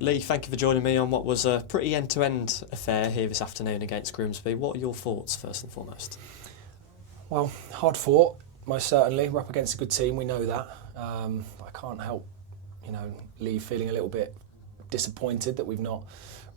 Lee, thank you for joining me on what was a pretty end-to-end affair here this afternoon against Grimsby. What are your thoughts, first and foremost? Well, hard fought, most certainly. We're up against a good team, we know that. But I can't help, leave feeling a little bit disappointed that we've not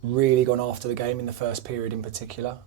really gone after the game in the first period in particular.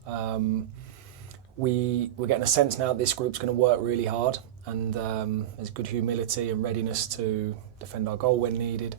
We're getting a sense now that this group's going to work really hard, and there's good humility and readiness to defend our goal when needed.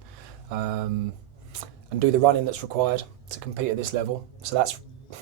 And do the running that's required to compete at this level. So that's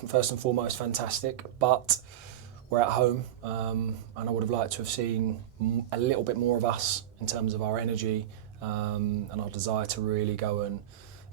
first and foremost fantastic. But we're at home, and I would have liked to have seen a little bit more of us in terms of our energy and our desire to really go and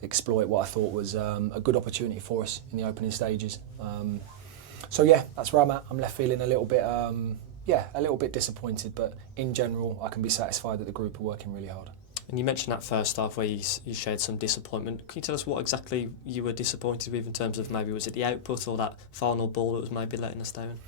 exploit what I thought was a good opportunity for us in the opening stages. So yeah, that's where I'm at. I'm left feeling a little bit disappointed, but in general, I can be satisfied that the group are working really hard. And you mentioned that first half where you shared some disappointment. Can you tell us what exactly you were disappointed with in terms of maybe was it the output or that final ball that was maybe letting us down?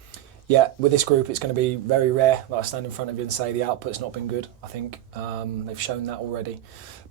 Yeah, with this group it's going to be very rare that I stand in front of you and say the output's not been good. I think they've shown that already.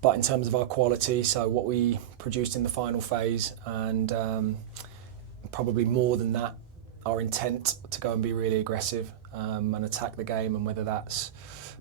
But in terms of our quality, so what we produced in the final phase and probably more than that, our intent to go and be really aggressive and attack the game, and whether that's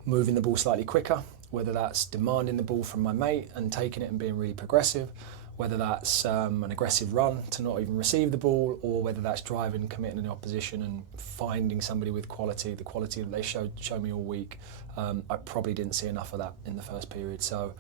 moving the ball slightly quicker, whether that's demanding the ball from my mate and taking it and being really progressive, whether that's an aggressive run to not even receive the ball, or whether that's driving, committing in the opposition and finding somebody with quality, the quality that they showed me all week. I probably didn't see enough of that in the first period. So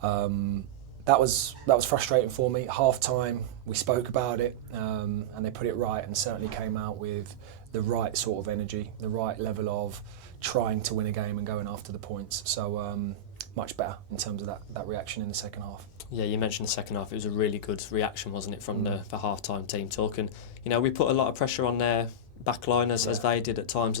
that was frustrating for me. Half time, we spoke about it and they put it right and certainly came out with the right sort of energy, the right level of trying to win a game and going after the points. So much better in terms of that reaction in the second half. Yeah, you mentioned the second half. It was a really good reaction, wasn't it, from the half-time team talk. And, we put a lot of pressure on their backline as they did at times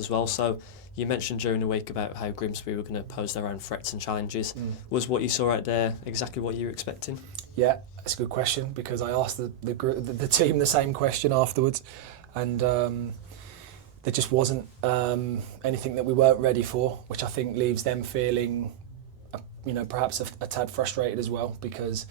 as well. So you mentioned during the week about how Grimsby were going to pose their own threats and challenges. Was what you saw out there exactly what you were expecting? Yeah, that's a good question, because I asked the team the same question afterwards, and there just wasn't anything that we weren't ready for, which I think leaves them feeling, perhaps a tad frustrated as well, because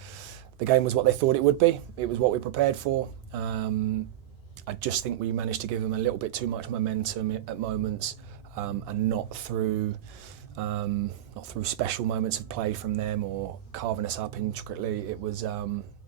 the game was what they thought it would be. It was what we prepared for. I just think we managed to give them a little bit too much momentum at moments, and not through special moments of play from them or carving us up intricately. It was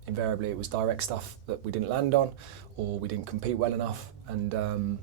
invariably it was direct stuff that we didn't land on, or we didn't compete well enough, and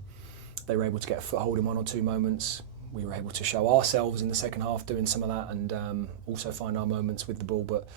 they were able to get a foothold in one or two moments. We were able to show ourselves in the second half doing some of that, and also find our moments with the ball. But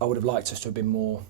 I would have liked us to have been more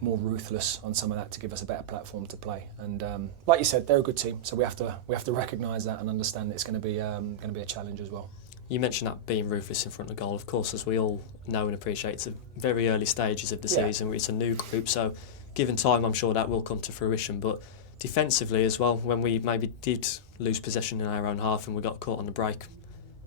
ruthless on some of that to give us a better platform to play. And like you said, they're a good team, so we have to recognise that and understand that it's going to be a challenge as well. You mentioned that being ruthless in front of goal. Of course, as we all know and appreciate, it's at very early stages of the season. It's a new group, so given time, I'm sure that will come to fruition. But defensively as well, when we maybe did lose possession in our own half and we got caught on the break,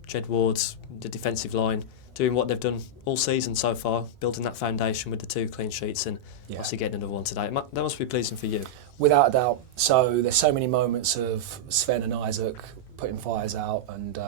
Jed Ward's, the defensive line, doing what they've done all season so far, building that foundation with the 2 clean sheets and obviously getting another one today. That must be pleasing for you. Without a doubt. So there's so many moments of Sven and Isaac putting fires out and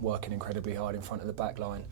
working incredibly hard in front of the back line.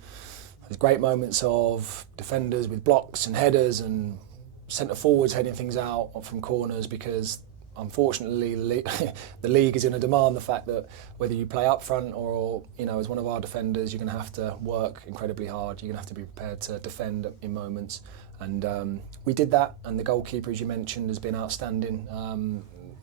There's great moments of defenders with blocks and headers and centre forwards heading things out from corners, because unfortunately the league is going to demand the fact that whether you play up front or as one of our defenders, you're going to have to work incredibly hard. You're going to have to be prepared to defend in moments, and we did that. And the goalkeeper, as you mentioned, has been outstanding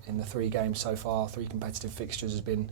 in the 3 games so far. 3 competitive fixtures has been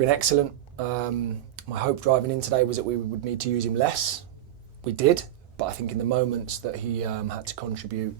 excellent. My hope driving in today was that we would need to use him less. We did, but I think in the moments that he had to contribute,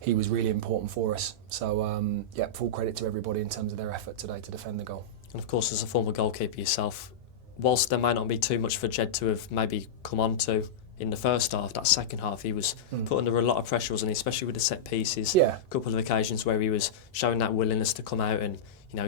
he was really important for us. So, full credit to everybody in terms of their effort today to defend the goal. And of course, as a former goalkeeper yourself, whilst there might not be too much for Jed to have maybe come on to in the first half, that second half he was put under a lot of pressure, wasn't he? Especially with the set pieces. Yeah. A couple of occasions where he was showing that willingness to come out and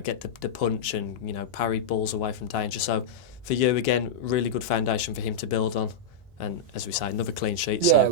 get the punch and parry balls away from danger. So for you, again, really good foundation for him to build on. And as we say, another clean sheet. Yeah, so.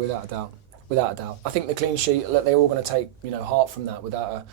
Without a doubt. I think the clean sheet, they're all going to take heart from that without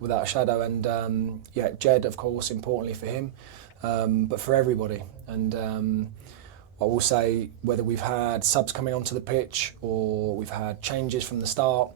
a shadow. And Jed, of course, importantly for him, but for everybody. And I will say, whether we've had subs coming onto the pitch or we've had changes from the start,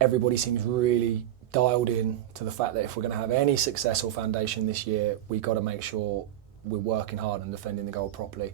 everybody seems really dialed in to the fact that if we're going to have any successful foundation this year, we've got to make sure we're working hard and defending the goal properly.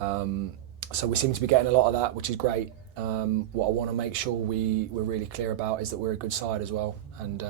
So we seem to be getting a lot of that, which is great. What I want to make sure we're really clear about is that we're a good side as well. And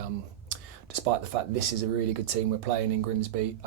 despite the fact this is a really good team we're playing in Grimsby,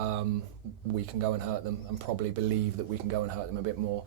we can go and hurt them, and probably believe that we can go and hurt them a bit more.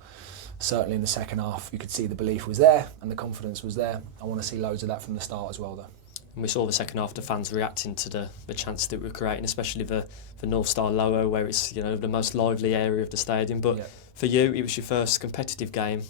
Certainly in the second half, you could see the belief was there and the confidence was there. I want to see loads of that from the start as well, though. And we saw the second half, the fans reacting to the chances that we're creating, especially the North Star logo, where it's the most lively area of the stadium. But for you, it was your first competitive game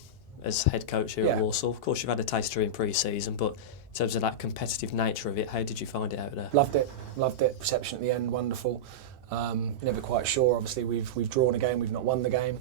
as head coach here at Walsall. Of course, you've had a taster in pre-season, but in terms of that competitive nature of it, how did you find it out there? Loved it. Reception at the end, wonderful. Never quite sure. Obviously, we've drawn a game, we've not won the game.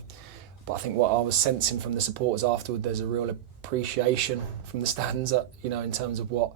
But I think what I was sensing from the supporters afterward, there's a real appreciation from the stands, in terms of what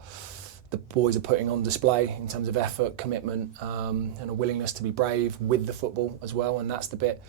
the boys are putting on display, in terms of effort, commitment, and a willingness to be brave with the football as well. And that's the bit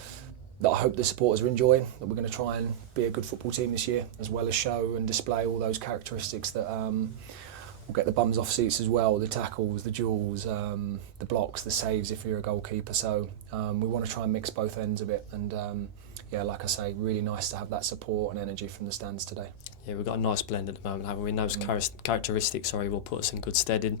that I hope the supporters are enjoying, that we're going to try and be a good football team this year, as well as show and display all those characteristics that will get the bums off seats as well, the tackles, the duels, the blocks, the saves if you're a goalkeeper. So we want to try and mix both ends of it. And like I say, really nice to have that support and energy from the stands today. Yeah, we've got a nice blend at the moment, haven't we? And those characteristics, will put us in good stead in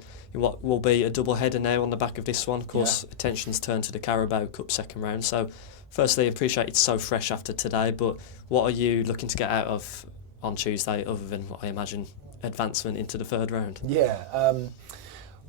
what will be a double header now on the back of this one. Of course, attention's turned to the Carabao Cup second round. So firstly, I appreciate it's so fresh after today, but what are you looking to get out of on Tuesday, other than what I imagine advancement into the third round? Well,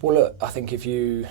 look, I think if you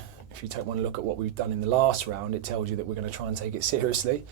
take one look at what we've done in the last round, it tells you that we're going to try and take it seriously,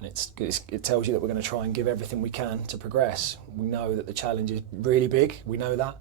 and it tells you that we're going to try and give everything we can to progress. We know that the challenge is really big. We know that.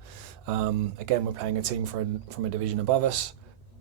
Again, we're playing a team from a division above us,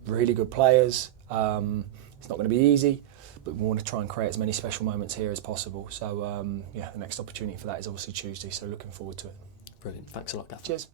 really good players. It's not going to be easy, but we want to try and create as many special moments here as possible. So, the next opportunity for that is obviously Tuesday, so looking forward to it. Brilliant. Thanks a lot, Gav. Cheers.